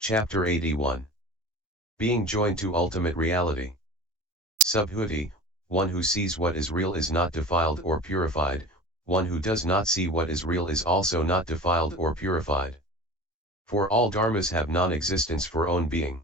Chapter 81. Being joined to ultimate reality. Subhuti, one who sees what is real is not defiled or purified, one who does not see what is real is also not defiled or purified. For all dharmas have non-existence for own being.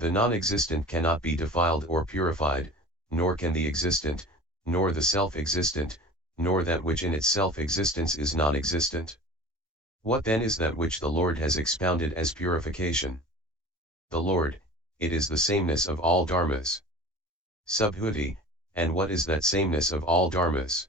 The non-existent cannot be defiled or purified, nor can the existent, nor the self-existent, nor that which in its self-existence is non-existent. What then is that which the Lord has expounded as purification? The Lord, it is the sameness of all dharmas. Subhuti, and what is that sameness of all dharmas?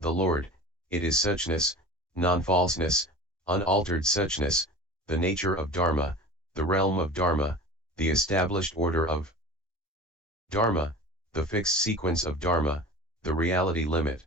The Lord, it is suchness, non-falseness, unaltered suchness, the nature of dharma, the realm of dharma, the established order of dharma, the fixed sequence of dharma, the reality limit.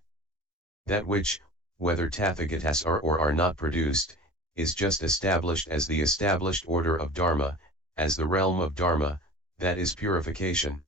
That which, whether tathagatas are or are not produced, is just established as the established order of dharma, as the realm of dharma, that is purification.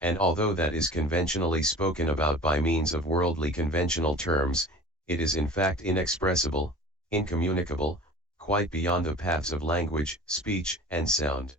And although that is conventionally spoken about by means of worldly conventional terms, it is in fact inexpressible, incommunicable, quite beyond the paths of language, speech, and sound.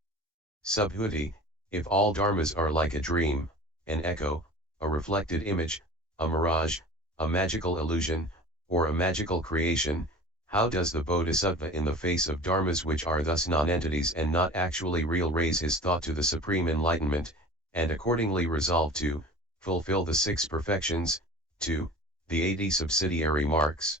Subhuti, if all dharmas are like a dream, an echo, a reflected image, a mirage, a magical illusion, or a magical creation, how does the bodhisattva in the face of dharmas which are thus non-entities and not actually real raise his thought to the supreme enlightenment, and accordingly resolve to fulfill the 6 perfections, to the 80 subsidiary marks?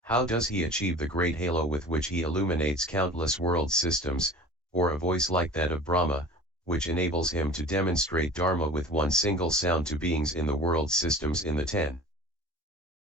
How does he achieve the great halo with which he illuminates countless world systems, or a voice like that of Brahma, which enables him to demonstrate Dharma with one single sound to beings in the world systems in the 10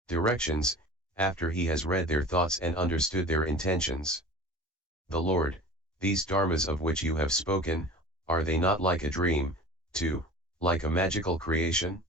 directions, after he has read their thoughts and understood their intentions? The Lord, these dharmas of which you have spoken, are they not like a dream, too, like a magical creation?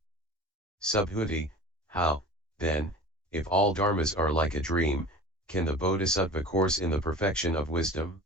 Subhuti, how, then, if all dharmas are like a dream, can the bodhisattva course in the perfection of wisdom?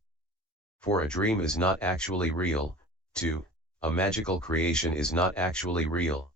For a dream is not actually real, too, a magical creation is not actually real.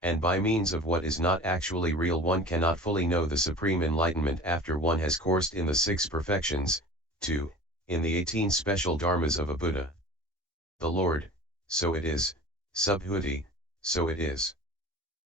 And by means of what is not actually real one cannot fully know the supreme enlightenment after one has coursed in the 6 perfections, too, in the 18 special dharmas of a Buddha. The Lord, so it is, Subhuti, so it is.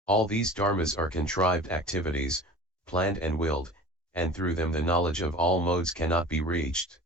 All these dharmas are contrived activities, planned and willed, and through them the knowledge of all modes cannot be reached.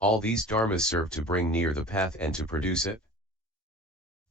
All these dharmas serve to bring near the path and to produce it,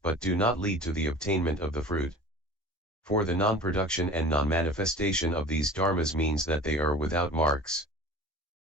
but do not lead to the obtainment of the fruit. For the non-production and non-manifestation of these dharmas means that they are without marks.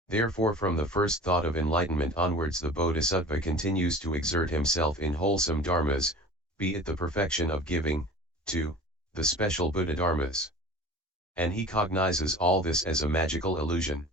Therefore from the first thought of enlightenment onwards the bodhisattva continues to exert himself in wholesome dharmas, be it the perfection of giving, to the special Buddha dharmas. And he cognizes all this as a magical illusion.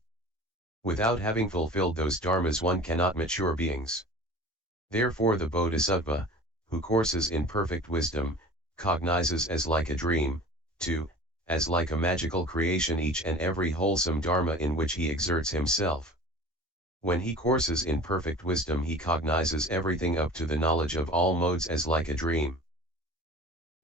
Without having fulfilled those dharmas one cannot mature beings. Therefore the bodhisattva, who courses in perfect wisdom, cognizes as like a dream, too, as like a magical creation each and every wholesome dharma in which he exerts himself. When he courses in perfect wisdom he cognizes everything up to the knowledge of all modes as like a dream.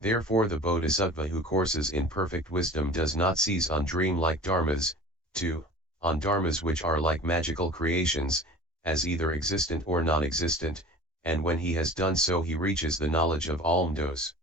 Therefore the bodhisattva who courses in perfect wisdom does not seize on dream-like dharmas, too, on dharmas which are like magical creations, as either existent or non-existent, and when he has done so he reaches the knowledge of all modes.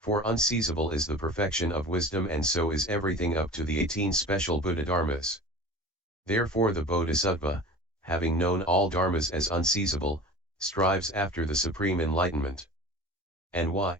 For unseizable is the perfection of wisdom and so is everything up to the 18 special Buddha dharmas. Therefore the bodhisattva, having known all dharmas as unseizable, strives after the supreme enlightenment. And why?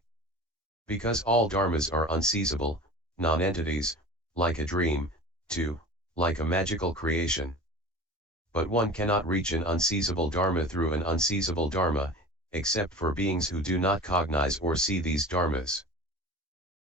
Because all dharmas are unseizable, non-entities, like a dream, too, like a magical creation. But one cannot reach an unseizable dharma through an unseizable dharma, except for beings who do not cognize or see these dharmas.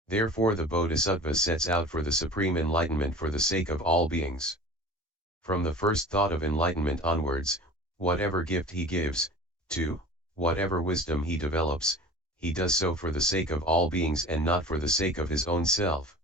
Therefore the bodhisattva sets out for the supreme enlightenment for the sake of all beings. From the first thought of enlightenment onwards, whatever gift he gives, to whatever wisdom he develops, he does so for the sake of all beings and not for the sake of his own self.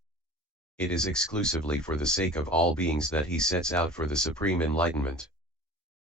It is exclusively for the sake of all beings that he sets out for the supreme enlightenment.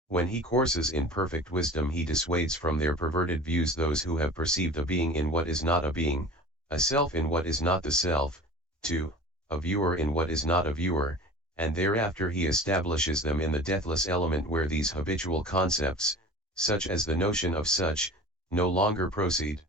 When he courses in perfect wisdom he dissuades from their perverted views those who have perceived a being in what is not a being, a self in what is not the self, to a viewer in what is not a viewer, and thereafter he establishes them in the deathless element where these habitual concepts, such as the notion of such, no longer proceed.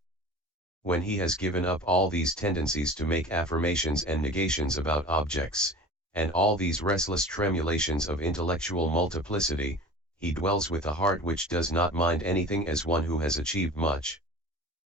When he has given up all these tendencies to make affirmations and negations about objects, and all these restless tremulations of intellectual multiplicity, he dwells with a heart which does not mind anything as one who has achieved much.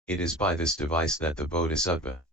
It is by this device that the Bodhisattva,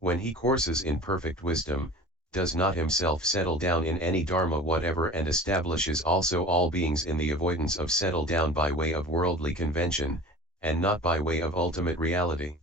when he courses in perfect wisdom, does not himself settle down in any dharma whatever and establishes also all beings in the avoidance of settle down by way of worldly convention, and not by way of ultimate reality.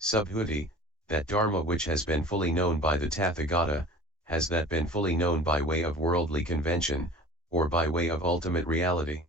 Subhuti, that dharma which has been fully known by the Tathagata, has that been fully known by way of worldly convention, or by way of ultimate reality?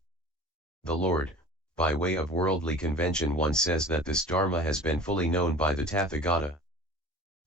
The Lord, by way of worldly convention one says that this dharma has been fully known by the Tathagata.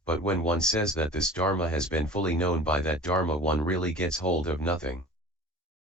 But when one says that this dharma has been fully known by that dharma one really gets hold of nothing.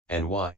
And why?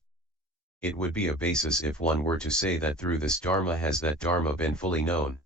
It would be a basis if one were to say that through this dharma has that dharma been fully known.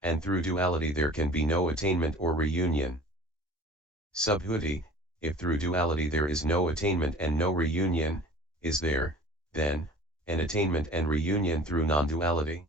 And through duality there can be no attainment or reunion. Subhuti, if through duality there is no attainment and no reunion, is there, then, an attainment and reunion through non-duality?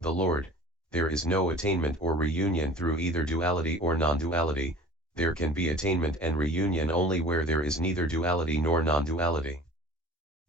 The Lord, there is no attainment or reunion through either duality or non-duality, there can be attainment and reunion only where there is neither duality nor non-duality.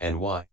And why?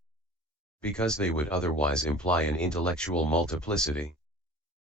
Because they would otherwise imply an intellectual multiplicity.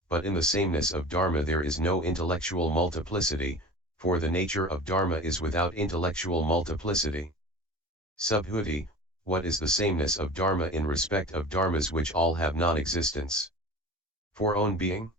But in the sameness of Dharma there is no intellectual multiplicity, for the nature of Dharma is without intellectual multiplicity. Subhuti, what is the sameness of Dharma in respect of Dharmas which all have non-existence? For own being?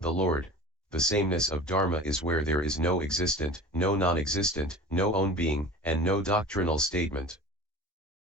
The Lord, the sameness of Dharma is where there is no existent, no non-existent, no own being, and no doctrinal statement.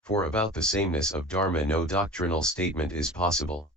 For about the sameness of Dharma no doctrinal statement is possible.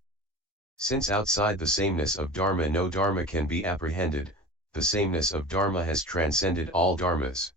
Since outside the sameness of Dharma no Dharma can be apprehended, the sameness of Dharma has transcended all Dharmas.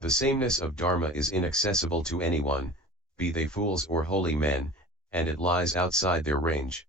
The sameness of Dharma is inaccessible to anyone, be they fools or holy men, and it lies outside their range.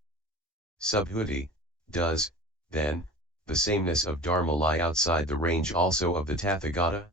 Subhuti, does, then, the sameness of Dharma lie outside the range also of the Tathagata?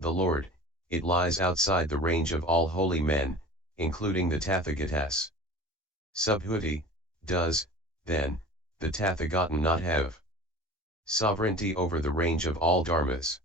The Lord, it lies outside the range of all holy men, including the Tathagatas. Subhuti, does, then, the Tathagata not have sovereignty over the range of all Dharmas?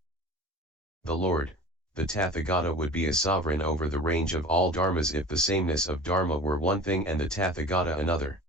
The Lord, the Tathagata would be a sovereign over the range of all Dharmas if the sameness of Dharma were one thing and the Tathagata another.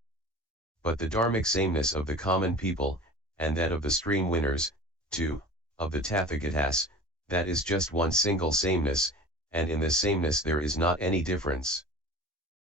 But the dharmic sameness of the common people, and that of the stream winners, too, of the Tathagatas, that is just one single sameness, and in this sameness there is not any difference.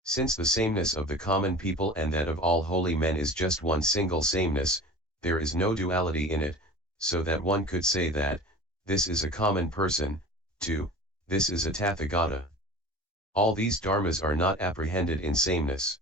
Since the sameness of the common people and that of all holy men is just one single sameness, there is no duality in it, so that one could say that, this is a common person, too, this is a Tathagata. All these dharmas are not apprehended in sameness.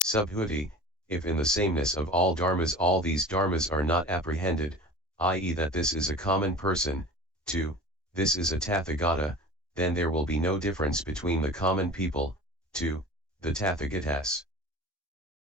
Subhuti, if in the sameness of all dharmas all these dharmas are not apprehended, i.e. that this is a common person, too, this is a Tathagata, then there will be no difference between the common people, too, the Tathagatas.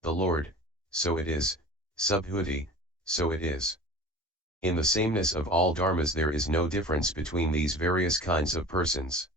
The Lord, so it is, Subhuti, so it is. In the sameness of all dharmas there is no difference between these various kinds of persons.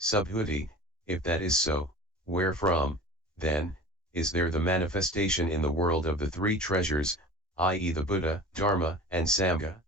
Subhuti, if that is so, wherefrom, then, is there the manifestation in the world of the three treasures, i.e. the Buddha, Dharma, and Sangha?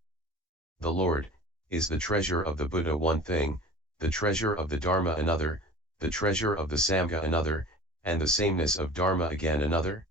The Lord, is the treasure of the Buddha one thing, the treasure of the Dharma another, the treasure of the Sangha another, and the sameness of Dharma again another?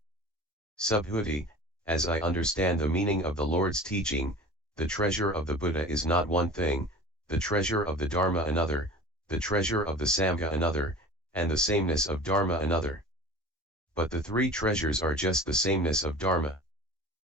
Subhuti, as I understand the meaning of the Lord's teaching, the treasure of the Buddha is not one thing, the treasure of the Dharma another, the treasure of the Sangha another, and the sameness of Dharma another. But the three treasures are just the sameness of Dharma.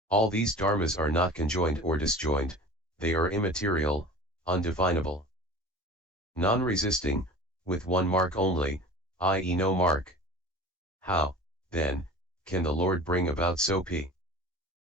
All these dharmas are not conjoined or disjoined, they are immaterial, undefinable, non-resisting, with one mark only, i.e. no mark. How, then, can the Lord bring about so p?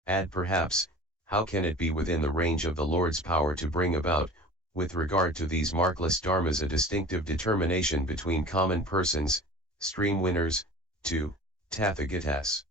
Add perhaps, how can it be within the range of the Lord's power to bring about, with regard to these markless dharmas a distinctive determination between common persons, stream winners, to Tathagatas?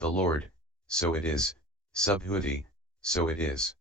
The Lord, so it is, Subhuti, so it is.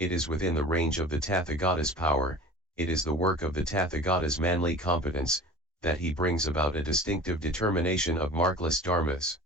it is within the range of the Tathagata's power, it is the work of the Tathagata's manly competence, that he brings about a distinctive determination of markless dharmas.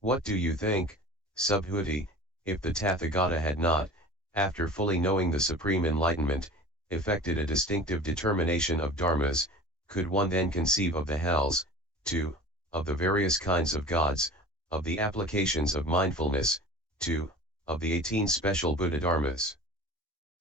What do you think, Subhuti, if the Tathagata had not, after fully knowing the supreme enlightenment, effected a distinctive determination of dharmas, could one then conceive of the hells, too, of the various kinds of gods, of the applications of mindfulness, too, of the 18 special Buddha dharmas?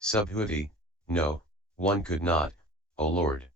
Subhuti, no, one could not, O Lord.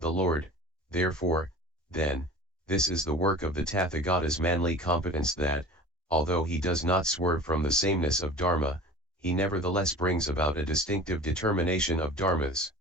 The Lord, therefore, then, this is the work of the Tathagata's manly competence that, although he does not swerve from the sameness of Dharma, he nevertheless brings about a distinctive determination of dharmas.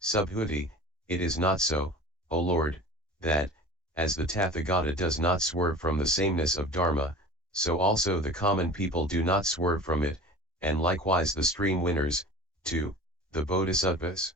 Subhuti, it is not so, O Lord, that, as the Tathagata does not swerve from the sameness of Dharma, so also the common people do not swerve from it, and likewise the stream winners, too, the Bodhisattvas.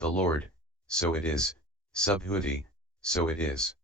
The Lord, so it is, Subhuti, so it is.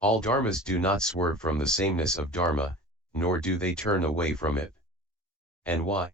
All dharmas do not swerve from the sameness of Dharma, nor do they turn away from it. And why?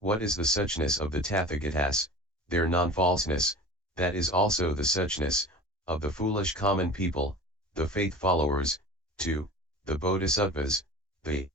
What is the suchness of the Tathagatas, their non-falseness, that is also the suchness of the foolish common people, the faith followers, too, the Bodhisattvas, the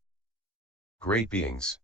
great beings.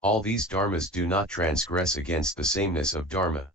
All these dharmas do not transgress against the sameness of Dharma.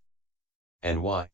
And why?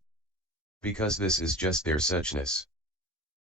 Because this is just their suchness.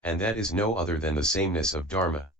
And that is no other than the sameness of Dharma.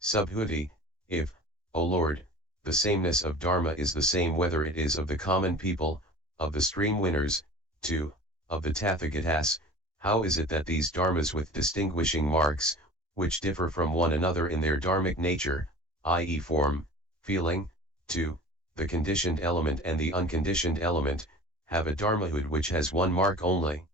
Subhuti, if, O Lord, the sameness of Dharma is the same whether it is of the common people, of the stream winners, too, of the Tathagatas, how is it that these dharmas with distinguishing marks, which differ from one another in their dharmic nature, i.e. form, feeling, too, the conditioned element and the unconditioned element, have a dharmahood which has one mark only?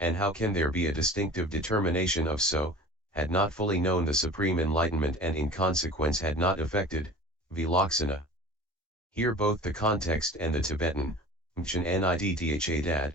And how can there be a distinctive determination of so, had not fully known the supreme enlightenment and in consequence had not effected, vilaksana? Here both the context and the Tibetan, mchan nidtha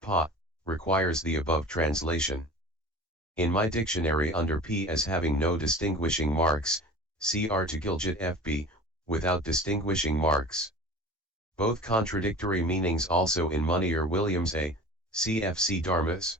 pa, requires the above translation. In my dictionary under P as having no distinguishing marks, cr to Gilgit FB, without distinguishing marks. Both contradictory meanings also in Munir Williams A, CFC Dharmas.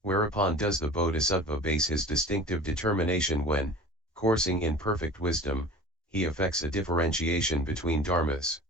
Whereupon does the Bodhisattva base his distinctive determination when, coursing in perfect wisdom, he effects a differentiation between dharmas?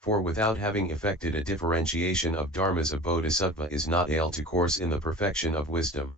For without having effected a differentiation of dharmas a Bodhisattva is not able to course in the perfection of wisdom.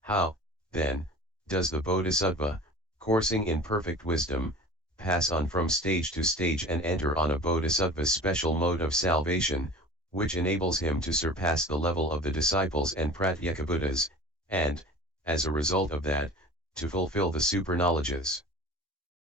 How, then, does the Bodhisattva, coursing in perfect wisdom, pass on from stage to stage and enter on a Bodhisattva's special mode of salvation, which enables him to surpass the level of the disciples and Pratyekabuddhas, and, as a result of that, to fulfill the superknowledges?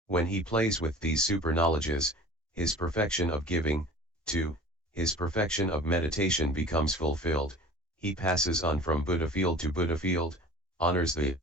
When he plays with these superknowledges, his perfection of giving, too, his perfection of meditation becomes fulfilled, he passes on from Buddha field to Buddha field, honors the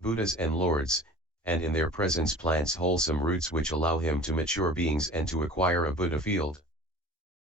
Buddhas and Lords, and in their presence plants wholesome roots which allow him to mature beings and to acquire a Buddha field.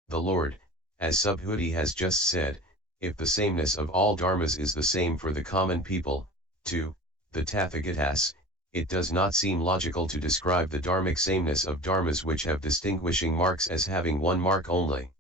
The Lord, as Subhuti has just said, if the sameness of all dharmas is the same for the common people, too, the Tathagatas, it does not seem logical to describe the dharmic sameness of dharmas which have distinguishing marks as having one mark only.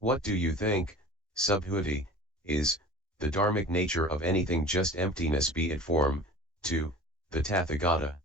What do you think, Subhuti, is the dharmic nature of anything just emptiness, be it form, too, the Tathagata?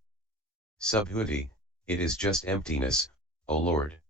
Subhuti, it is just emptiness, O Lord.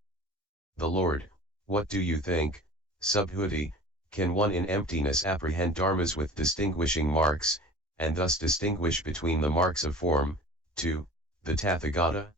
The Lord, what do you think, Subhuti, can one in emptiness apprehend dharmas with distinguishing marks, and thus distinguish between the marks of form, too, the Tathagata?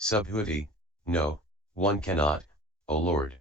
Subhuti, no, one cannot, O Lord.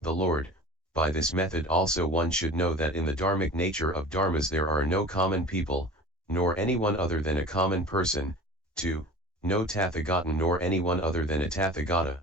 The Lord, by this method also one should know that in the dharmic nature of dharmas there are no common people, nor anyone other than a common person, too, no Tathagata nor anyone other than a Tathagata.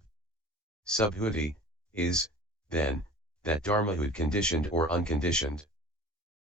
Subhuti, is, then, that dharmahood conditioned or unconditioned?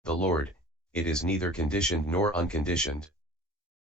The Lord, it is neither conditioned nor unconditioned.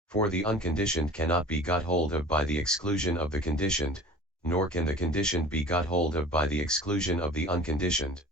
For the unconditioned cannot be got hold of by the exclusion of the conditioned, nor can the conditioned be got hold of by the exclusion of the unconditioned.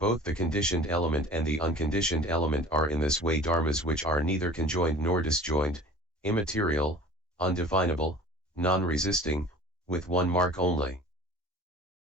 Both the conditioned element and the unconditioned element are in this way dharmas which are neither conjoined nor disjoined, immaterial, undefinable, non-resisting, with one mark only,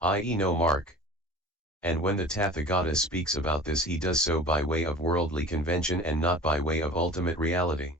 i.e. no mark. And when the Tathagata speaks about this, he does so by way of worldly convention and not by way of ultimate reality.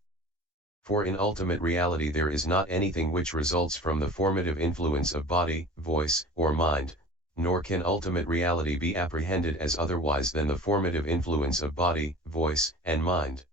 For in ultimate reality there is not anything which results from the formative influence of body, voice, or mind, nor can ultimate reality be apprehended as otherwise than the formative influence of body, voice, and mind.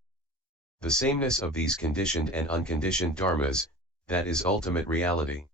The sameness of these conditioned and unconditioned dharmas, that is ultimate reality.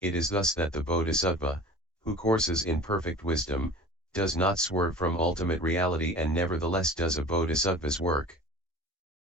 It is thus that the Bodhisattva, who courses in perfect wisdom, does not swerve from ultimate reality and nevertheless does a Bodhisattva's work.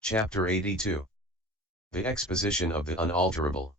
Chapter 82. The exposition of the unalterable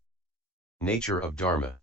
nature of Dharma.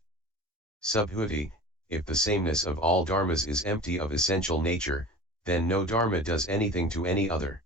Subhuti, if the sameness of all dharmas is empty of essential nature, then no dharma does anything to any other.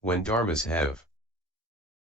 When dharmas have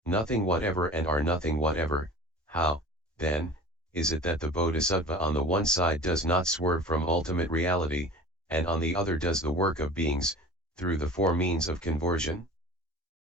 nothing whatever and are nothing whatever, how, then, is it that the Bodhisattva on the one side does not swerve from ultimate reality, and on the other does the work of beings, through the four means of conversion?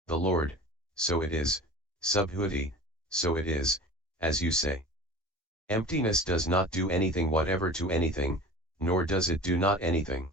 The Lord, so it is, Subhuti, so it is, as you say. Emptiness does not do anything whatever to anything, nor does it do not anything.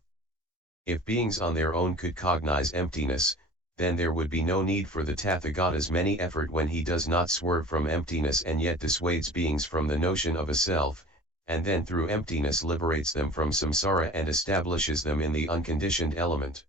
If beings on their own could cognize emptiness, then there would be no need for the Tathagata's many effort when he does not swerve from emptiness and yet dissuades beings from the notion of a self, and then through emptiness liberates them from samsara and establishes them in the unconditioned element.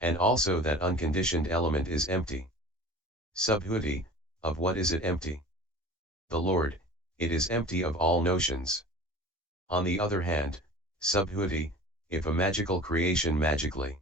And also that unconditioned element is empty. Subhuti, of what is it empty? The Lord, it is empty of all notions. On the other hand, Subhuti, if a magical creation magically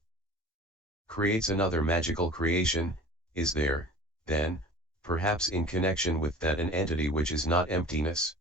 creates another magical creation, is there, then, perhaps in connection with that an entity which is not emptiness?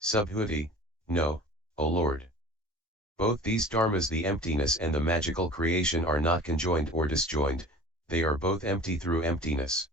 Subhuti, no, O Lord. Both these dharmas, the emptiness and the magical creation, are not conjoined or disjoined, they are both empty through emptiness.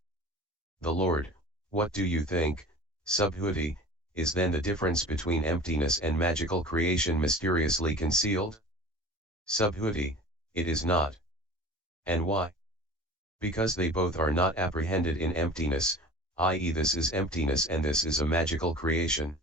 The Lord, what do you think, Subhuti, is then the difference between emptiness and magical creation mysteriously concealed? Subhuti, it is not. And why? Because they both are not apprehended in emptiness, i.e. this is emptiness and this is a magical creation.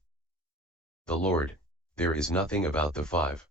The Lord, there is nothing about the five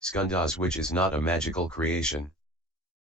skandhas which is not a magical creation.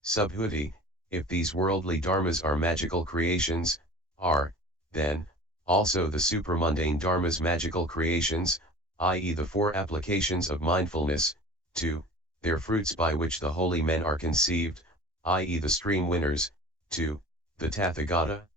Subhuti, if these worldly dharmas are magical creations, are, then, also the supramundane dharmas magical creations, i.e. the four applications of mindfulness, 2, their fruits by which the holy men are conceived, i.e. the stream winners, 2, the Tathagata?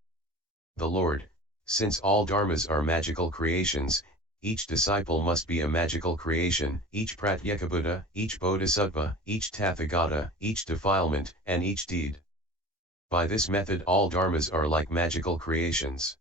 The Lord, since all dharmas are magical creations, each disciple must be a magical creation, each Pratyekabuddha, each Bodhisattva, each Tathagata, each defilement, and each deed. By this method all dharmas are like magical creations.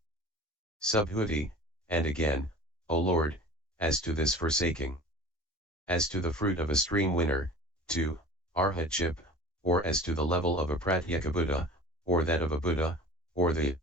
Subhuti, and again, O Lord, as to this forsaking. As to the fruit of a stream winner, 2, arhatship, or as to the level of a Pratyekabuddha, or that of a Buddha, or the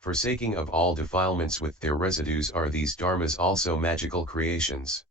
forsaking of all defilements with their residues, are these dharmas also magical creations?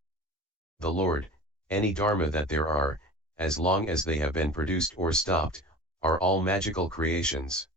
The Lord, any dharma that there are, as long as they have been produced or stopped, are all magical creations.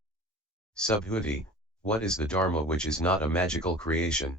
Subhuti, what is the dharma which is not a magical creation?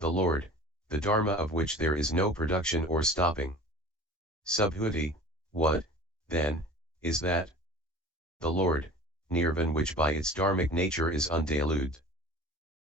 The Lord, the dharma of which there is no production or stopping. Subhuti, what, then, is that? The Lord, nirvana, which by its dharmic nature is undilute.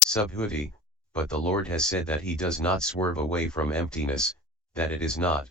Subhuti, but the Lord has said that he does not swerve away from emptiness, that it is not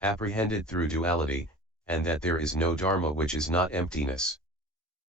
apprehended through duality, and that there is no dharma which is not emptiness.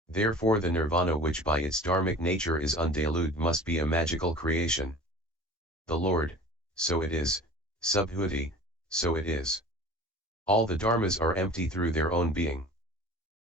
Therefore the nirvana which by its dharmic nature is undilute must be a magical creation. The Lord, so it is, Subhuti, so it is. All the dharmas are empty through their own being.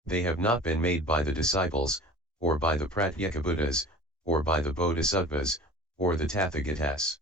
They have not been made by the disciples, or by the Pratyekabuddhas, or by the Bodhisattvas, or the Tathagatas.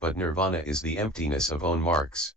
But nirvana is the emptiness of own marks.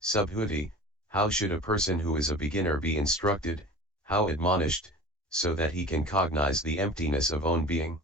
Subhuti, how should a person who is a beginner be instructed, how admonished, so that he can cognize the emptiness of own being?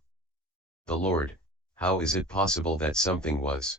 The Lord, how is it possible that something was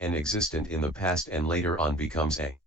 an existent in the past and later on becomes a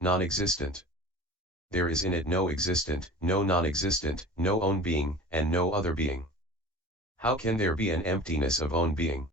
non-existent? There is in it no existent, no non-existent, no own being, and no other being. How can there be an emptiness of own being?